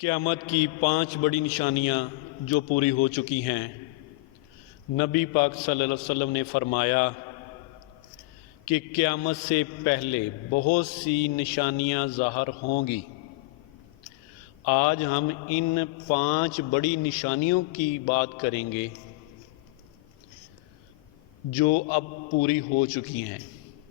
قیامت کی 5 بڑی نشانیاں جو پوری ہو چکی ہیں۔ نبی پاک صلی اللہ علیہ وسلم نے فرمایا کہ قیامت سے پہلے بہت سی نشانیاں ظاہر ہوں گی۔ آج ہم ان 5 بڑی نشانیوں کی بات کریں گے جو اب پوری ہو چکی ہیں۔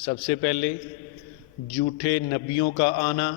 سب سے پہلے جھوٹے نبیوں کا آنا،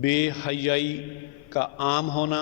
بے حیائی کا عام ہونا،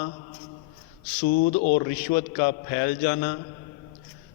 سود اور رشوت کا پھیل جانا،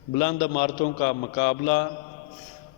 بلند عمارتوں کا مقابلہ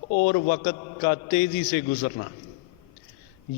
اور وقت کا تیزی سے گزرنا،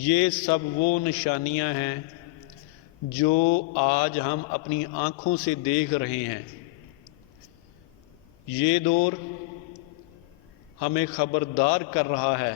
یہ سب وہ نشانیاں ہیں جو آج ہم اپنی آنکھوں سے دیکھ رہے ہیں۔ یہ دور ہمیں خبردار کر رہا ہے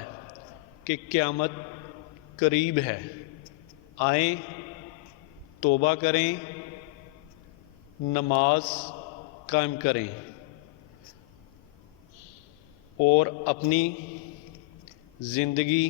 کہ قیامت قریب ہے۔ آئیں توبہ کریں، نماز قائم کریں اور اپنی زندگی